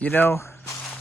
You know,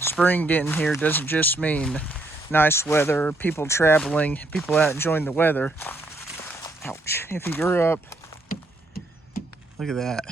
spring getting here doesn't just mean nice weather, people traveling, people out enjoying the weather. Ouch. If you grew up, look at that.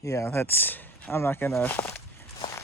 Yeah, I'm not gonna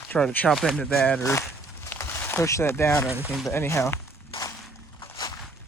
try to chop into that or push that down or anything, but anyhow,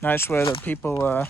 nice weather, people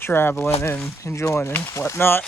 traveling and enjoying and whatnot.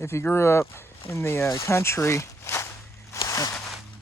If you grew up in the country,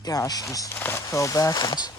gosh, just fell backwards,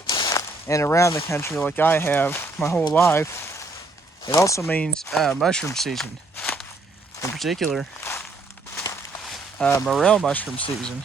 and around the country like I have my whole life, it also means mushroom season. In particular, morel mushroom season.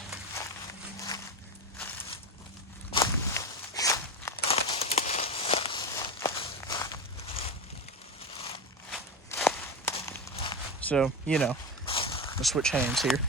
So, you know, I'll switch hands here.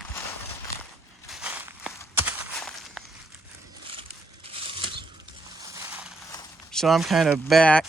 So I'm kind of back.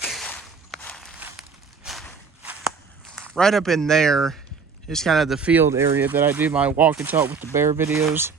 Right up in there is kind of the field area that I do my walk and talk with the bear videos.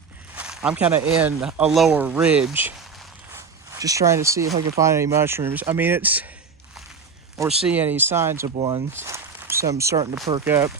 I'm kind of in a lower ridge, just trying to see if I can find any mushrooms. I mean, or see any signs of one. Some starting to perk up.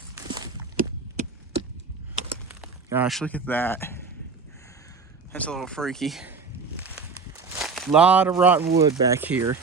Gosh, look at that. That's a little freaky. A lot of rotten wood back here.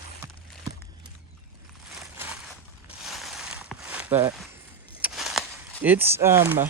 But it's, Lord,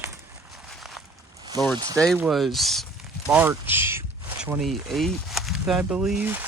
today was March 28th, I believe.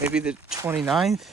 Maybe the 29th.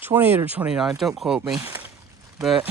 28 or 29, don't quote me. But,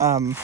and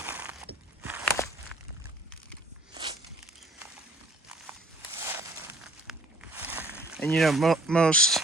you know, most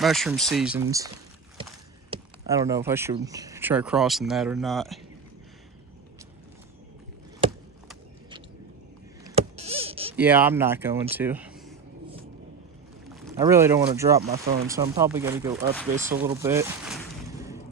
mushroom seasons, I don't know if I should try crossing that or not. Yeah, I'm not going to. I really don't want to drop my phone, so I'm probably going to go up this a little bit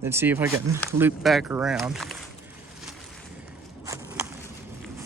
and see if I can loop back around.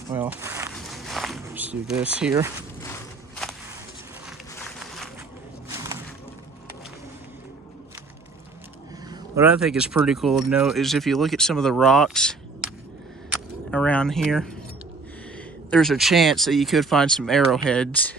Well, let's do this here. What I think is pretty cool of note is if you look at some of the rocks around here, there's a chance that you could find some arrowheads.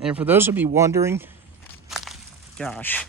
And for those of you wondering, gosh,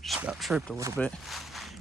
just about tripped a little bit.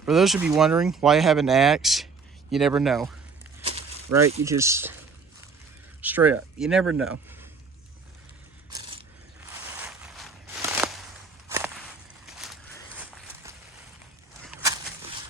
For those of you wondering why I have an axe, you never know, right? You just, straight up, you never know.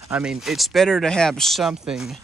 I mean, it's better to have something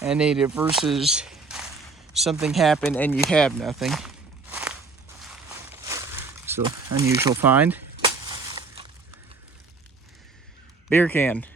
and need it versus something happen and you have nothing. So, unusual find. Beer can.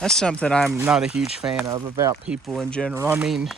That's something I'm not a huge fan of about people in general. I mean,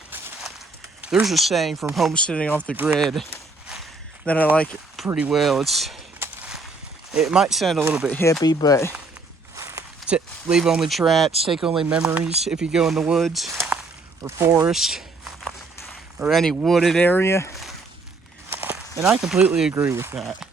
there's a saying from Homesteading Off the Grid that I like pretty well. It might sound a little bit hippie, but leave only tracks, take only memories if you go in the woods or forest or any wooded area. And I completely agree with that.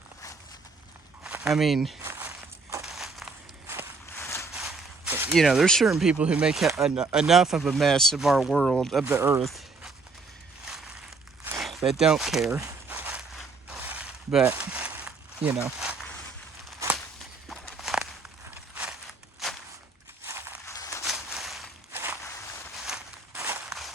I mean, you know, there's certain people who make enough of a mess of our world, of the earth, that don't care. But, you know.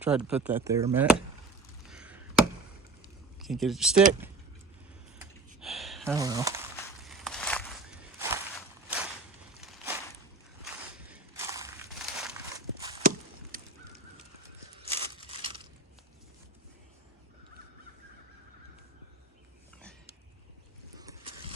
Tried to put that there a minute. Can't get it to stick. I don't know.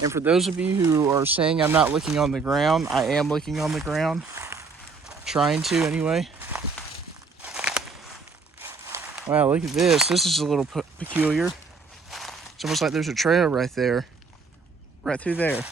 And for those of you who are saying I'm not looking on the ground, I am looking on the ground. Trying to, anyway. Wow, look at this. This is a little peculiar. It's almost like there's a trail right there. Right through there.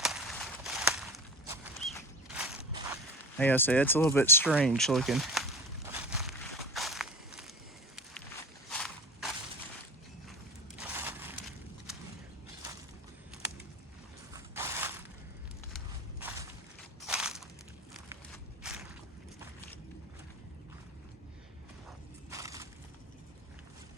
I gotta say, that's a little bit strange looking.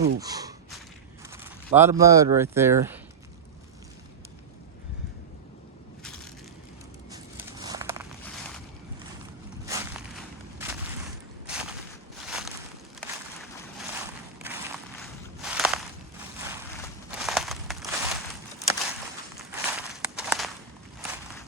Oof. A lot of mud right there.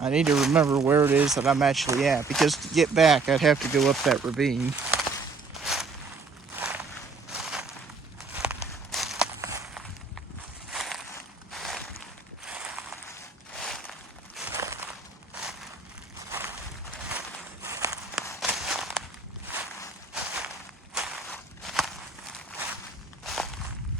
I need to remember where it is that I'm actually at, because to get back, I'd have to go up that ravine.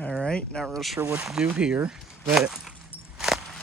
All right, not real sure what to do here, but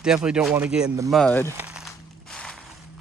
definitely don't want to get in the mud.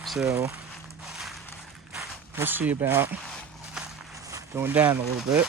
So we'll see about going down a little bit.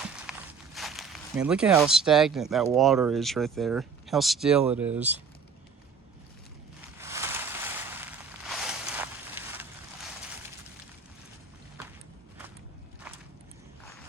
I mean, look at how stagnant that water is right there. How still it is.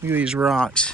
Look at these rocks.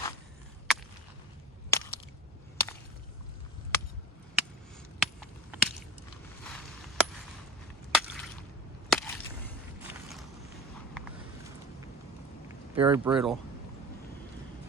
Very brittle.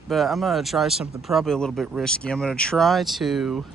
But I'm gonna try something probably a little bit risky. I'm gonna try to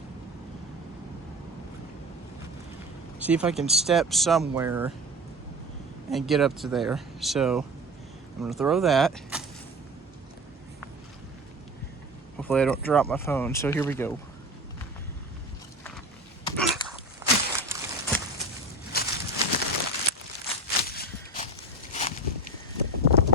see if I can step somewhere and get up to there. So I'm gonna throw that. Hopefully I don't drop my phone. So here we go.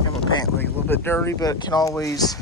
Got my pant leg a little bit dirty, but can always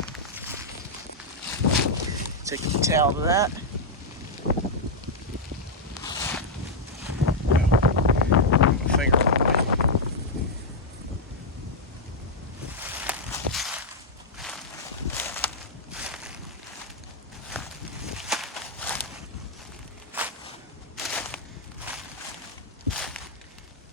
take the towel to that. My finger on the way.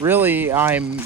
Really, I'm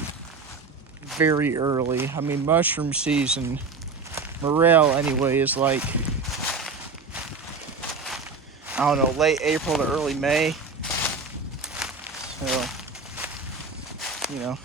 very early. I mean, mushroom season, morel anyway, is like, I don't know, late April to early May. So, you know,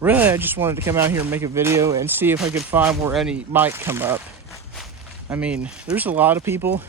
really I just wanted to come out here and make a video and see if I could find where any might come up. I mean, there's a lot of people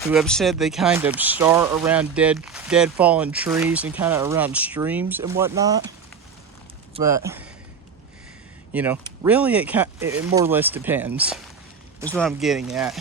who have said they kind of start around dead fallen trees and kind of around streams and whatnot. But, you know, really it more or less depends. That's what I'm getting at.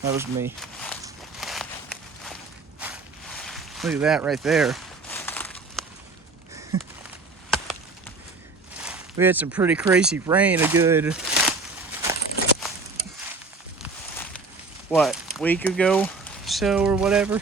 That was me. Look at that right there. We had some pretty crazy rain, a good, what, week ago so or whatever.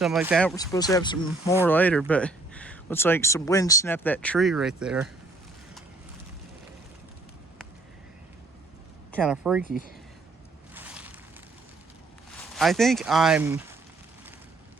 something like that. We're supposed to have some more later, but looks like some wind snapped that tree right there. Kind of freaky. I think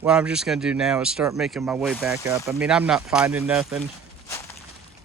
what I'm just gonna do now is start making my way back up. I mean, I'm not finding nothing,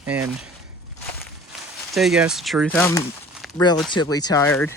and to tell you guys the truth, I'm relatively tired.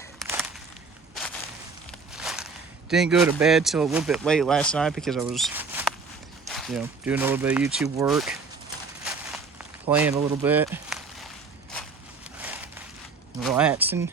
Didn't go to bed till a little bit late last night because I was, doing a little bit of YouTube work, playing a little bit, relaxing,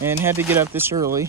and had to get up this early.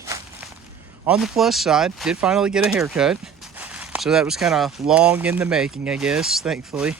On the plus side, did finally get a haircut, so that was kind of long in the making, I guess, thankfully.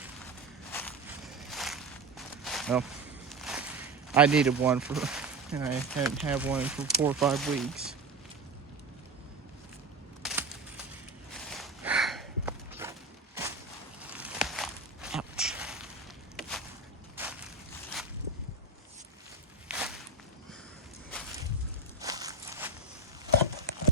Well, I needed one and I hadn't had one for 4 or 5 weeks. Ouch.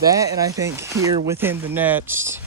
That, and I think here within the next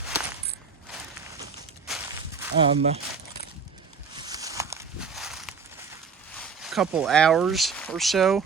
couple hours or so,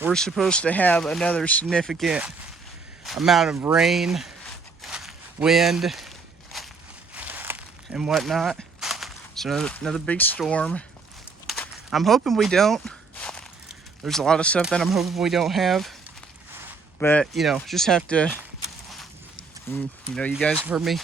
we're supposed to have another significant amount of rain, wind, and whatnot. So another big storm. I'm hoping we don't. There's a lot of stuff that I'm hoping we don't have. But, just have to, you guys have heard me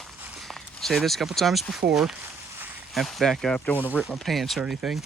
say this a couple times before. Have to back up. Don't want to rip my pants or anything.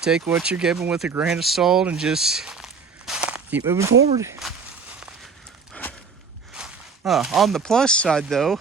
Take what you're given with a grain of salt and just keep moving forward. On the plus side, though,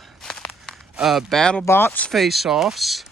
BattleBots Face-Offs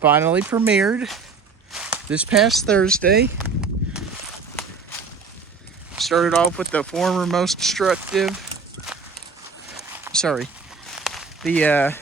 finally premiered this past Thursday. Started off with the the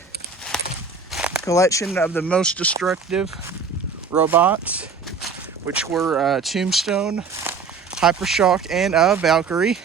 collection of the most destructive robots, which were Tombstone, Hypershock, and Valkyrie,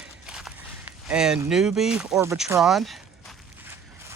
and Newbie, Orbitron,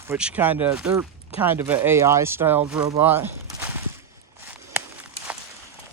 which they're kind of an AI styled robot.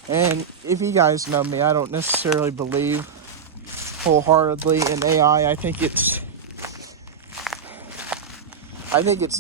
And if you guys know me, I don't necessarily believe wholeheartedly in AI. I think it's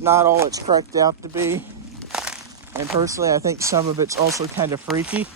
not all it's cracked out to be. And personally, I think some of it's also kind of freaky.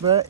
But,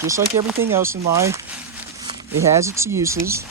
just like everything else in life, it has its uses.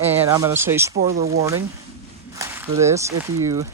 And I'm going to say spoiler warning for this if you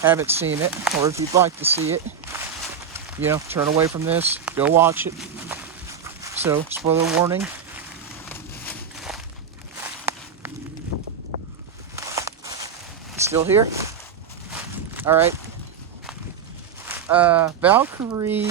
haven't seen it, or if you'd like to see it. Turn away from this, go watch it. So, spoiler warning. Still here? Alright. Valkyrie,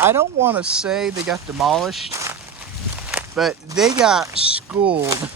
I don't want to say they got demolished, but they got schooled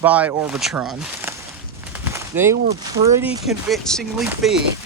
by Orbitron. They were pretty convincingly beat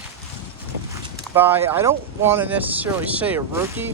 by, I don't want to necessarily say a rookie,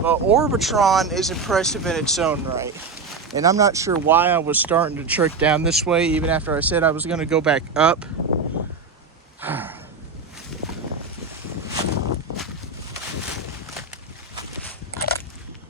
but Orbitron is impressive in its own right. And I'm not sure why I was starting to trick down this way, even after I said I was going to go back up.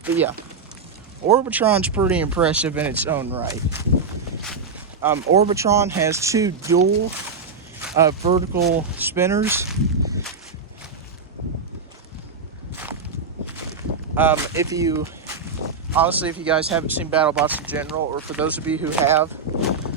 But yeah, Orbitron's pretty impressive in its own right. Orbitron has 2 dual vertical spinners. If you guys haven't seen BattleBots in general, or for those of you who have,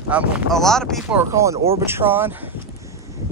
a lot of people are calling Orbitron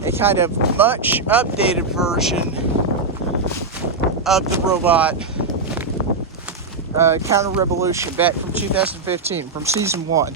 a kind of much updated version of the robot Counter Revolution back from 2015, from season 1.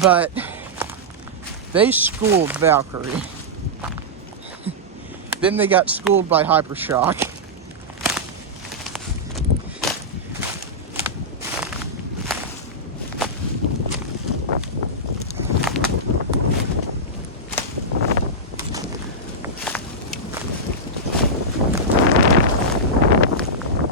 But they schooled Valkyrie. Then they got schooled by Hypershock.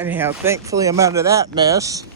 anyhow, thankfully I'm out of that mess.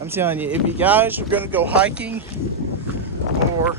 I'm telling you, if you guys are going to go hiking or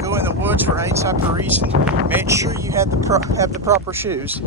go in the woods for any type of reason, make sure you have the proper shoes.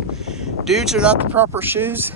Dudes are not the proper shoes,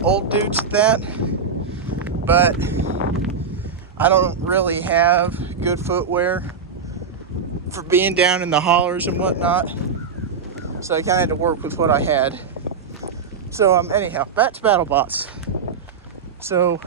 old dudes at that, but I don't really have good footwear for being down in the hollers and whatnot, so I kind of had to work with what I had. So anyhow, back to BattleBots. So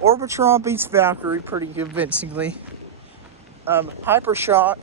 Orbitron beats Valkyrie pretty convincingly. Hypershock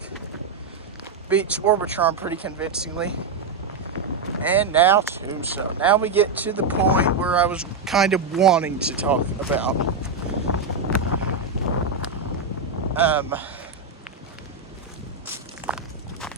beats Orbitron pretty convincingly. And now Tombstone. Now we get to the point where I was kind of wanting to talk about.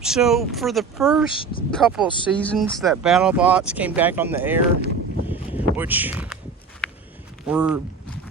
So for the first couple seasons that BattleBots came back on the air, which were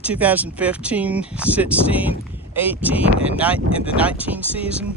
2015, 16, 18, and the 19 season,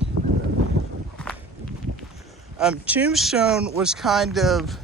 Tombstone was kind of,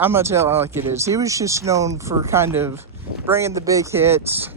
I'm going to tell it like it is, he was just known for kind of bringing the big hits,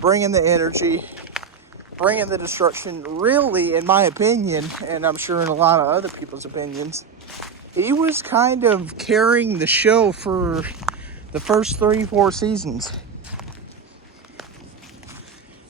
bringing the energy, bringing the destruction. Really, in my opinion, and I'm sure in a lot of other people's opinions, he was kind of carrying the show for the first 3-4 seasons.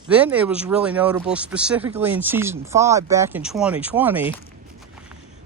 Then it was really notable, specifically in season 5 back in 2020,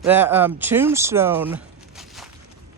that Tombstone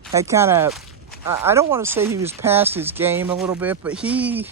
had kind of, I don't want to say he was past his game a little bit, but he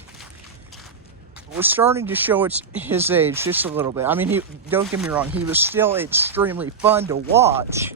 was starting to show his age just a little bit. I mean, don't get me wrong, he was still extremely fun to watch,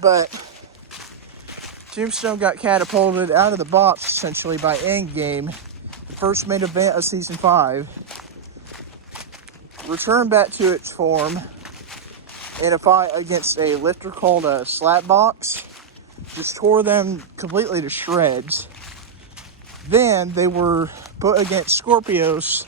but Tombstone got catapulted out of the box essentially by Endgame, the first main event of season 5, returned back to its form in a fight against a lifter called a Slapbox, just tore them completely to shreds. Then they were put against Scorpios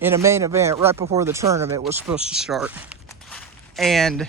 in a main event right before the tournament was supposed to start. And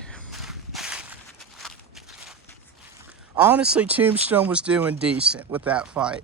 honestly, Tombstone was doing decent with that fight.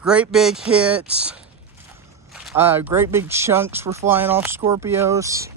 Great big hits. Great big chunks were flying off Scorpios.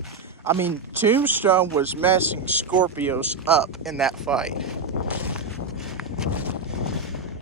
I mean, Tombstone was messing Scorpios up in that fight.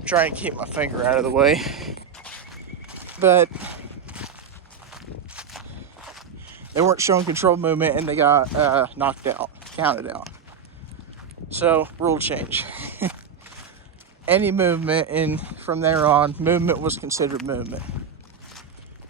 Trying to keep my finger out of the way. But they weren't showing controlled movement and they got knocked out, counted out. So, rule change. Any movement, from there on, movement was considered movement.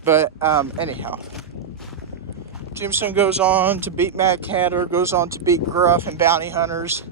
But anyhow, Tombstone goes on to beat Mad Hatter, goes on to beat Gruff and Bounty Hunters.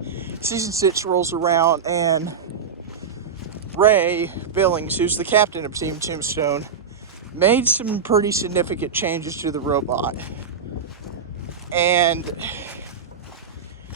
Season 6 rolls around and Ray Billings, who's the captain of Team Tombstone, made some pretty significant changes to the robot. And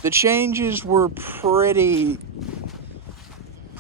the changes were pretty,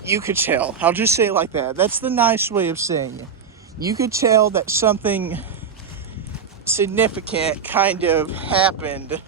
you could tell. I'll just say it like that. That's the nice way of saying it. You could tell that something significant kind of happened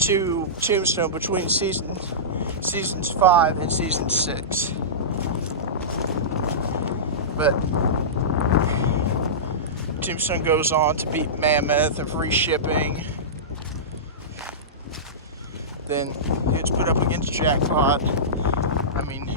to Tombstone between seasons 5 and season 6. But Tombstone goes on to beat Mammoth and free shipping. Then it's put up against Jackpot. I mean,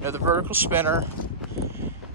the vertical spinner.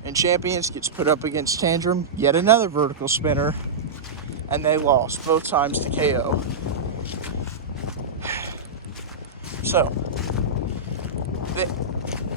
And Champions gets put up against Tantrum, yet another vertical spinner. And they lost both times to KO. So,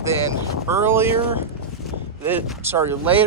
then later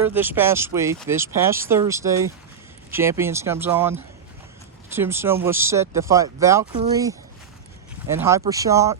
this past week, this past Thursday, Champions comes on. Tombstone was set to fight Valkyrie and Hypershock.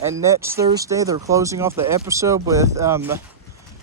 And next Thursday, they're closing off the episode with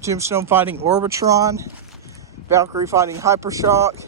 Tombstone fighting Orbitron, Valkyrie fighting Hypershock.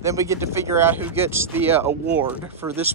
Then we get to figure out who gets the award for this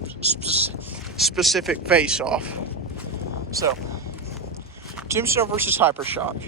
specific face-off. So, Tombstone versus Hypershock.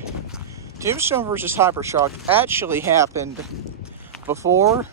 Tombstone versus Hypershock actually happened before,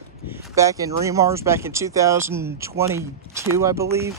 back in Remars, back in 2022, I believe,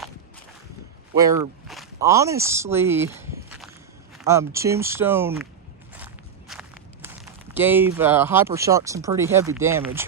where honestly, Tombstone gave Hypershock some pretty heavy damage.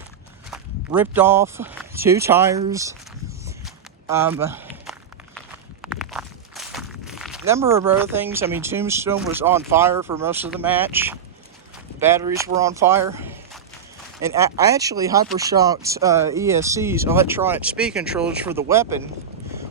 Ripped off 2 tires. Number of other things. I mean, Tombstone was on fire for most of the match. Batteries were on fire. And actually, Hypershock's ESC's electronic speed controllers for the weapon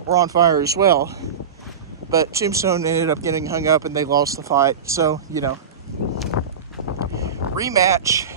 were on fire as well. But Tombstone ended up getting hung up and they lost the fight. So, you know. Rematch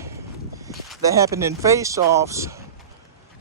that happened in face-offs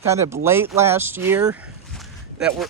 kind of late last year that we're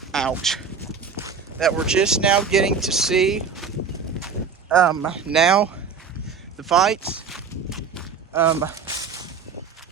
just now getting to see now the fights.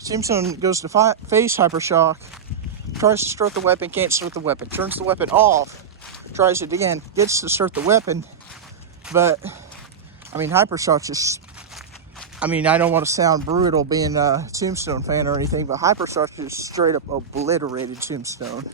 Tombstone goes to face Hypershock, tries to start the weapon, can't start the weapon, turns the weapon off, tries it again, gets to start the weapon, but I mean, Hypershock just, I mean, I don't want to sound brutal being a Tombstone fan or anything, but Hypershock just straight up obliterated Tombstone.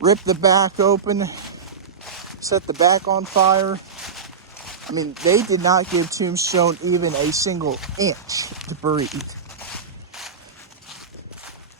Ripped the back open, set the back on fire. I mean, they did not give Tombstone even a single inch to breathe.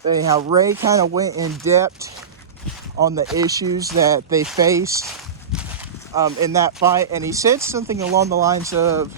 Anyhow, Ray kind of went in depth on the issues that they faced in that fight, and he said something along the lines of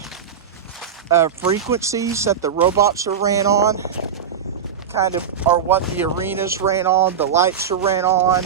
frequencies that the robots are ran on kind of are what the arenas ran on, the lights are ran on,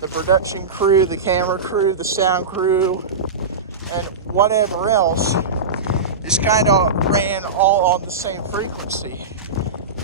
the production crew, the camera crew, the sound crew, and whatever else is kind of ran all on the same frequency.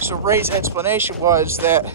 So Ray's explanation was that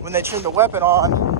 when they turned the weapon on,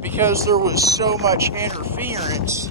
because there was so much interference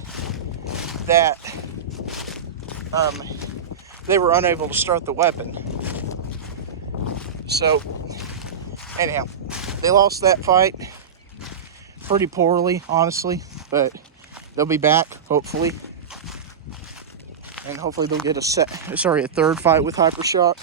that they were unable to start the weapon. So anyhow, they lost that fight pretty poorly, honestly, but they'll be back, hopefully. And hopefully they'll get a third fight with Hypershock.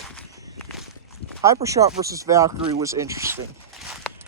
Hypershock versus Valkyrie was interesting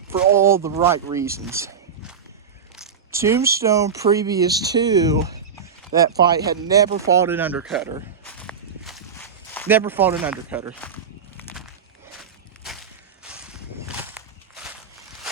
for all the right reasons. Tombstone, previous to that fight, had never fought an undercutter. Never fought an undercutter.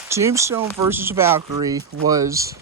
Tombstone versus Valkyrie was,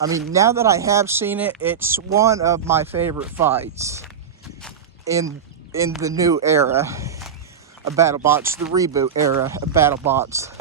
I mean, now that I have seen it, it's one of my favorite fights in the new era of BattleBots, the reboot era of BattleBots.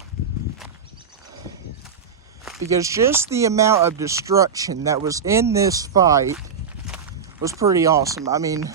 Because just the amount of destruction that was in this fight was pretty awesome. I mean,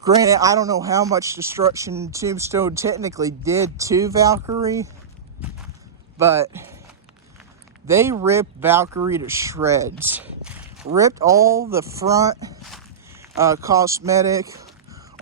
granted, I don't know how much destruction Tombstone technically did to Valkyrie, but they ripped Valkyrie to shreds. Ripped all the front cosmetic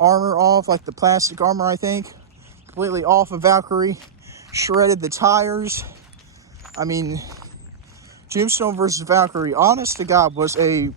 armor off, like the plastic armor, I think, completely off of Valkyrie. Shredded the tires. I mean, Tombstone versus Valkyrie, honest to God, was a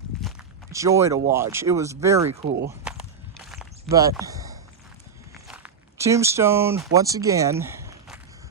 joy to watch. It was very cool. But Tombstone, once again,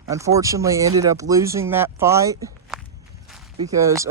unfortunately ended up losing that fight because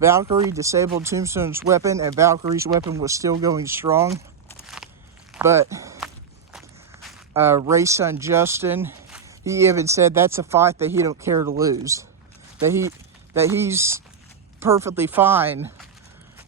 Valkyrie disabled Tombstone's weapon and Valkyrie's weapon was still going strong. But Ray's son Justin, he even said that's a fight that he don't care to lose. That he's perfectly fine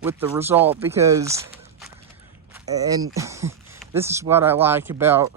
with the result because, and this is what I like about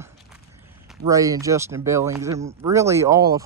Ray and Justin Billings and really all of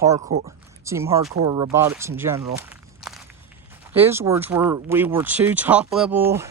Team Hardcore Robotics in general. His words were, we were two top-level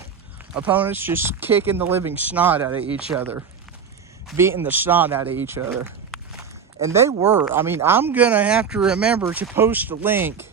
opponents just kicking the living snot out of each other. Beating the snot out of each other. And they were. I mean, I'm going to have to remember to post a link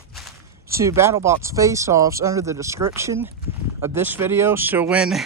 to BattleBots Face-Offs under the description of this video. So when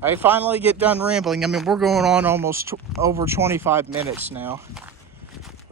I finally get done rambling, I mean, we're going on almost over 25 minutes now.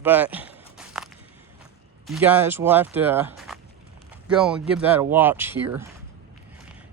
But you guys will have to go and give that a watch here.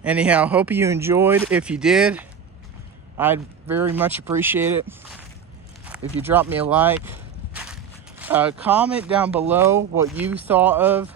Anyhow, hope you enjoyed. If you did, I'd very much appreciate it if you drop me a like. Comment down below what you thought of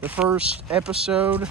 the first episode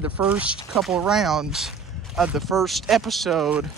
the first couple of rounds of the first episode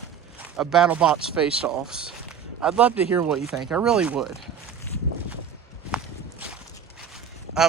of BattleBots Face-Offs. I'd love to hear what you think. I really would.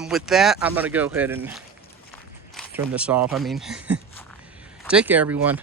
With that, I'm going to go ahead and turn this off. I mean, take care, everyone.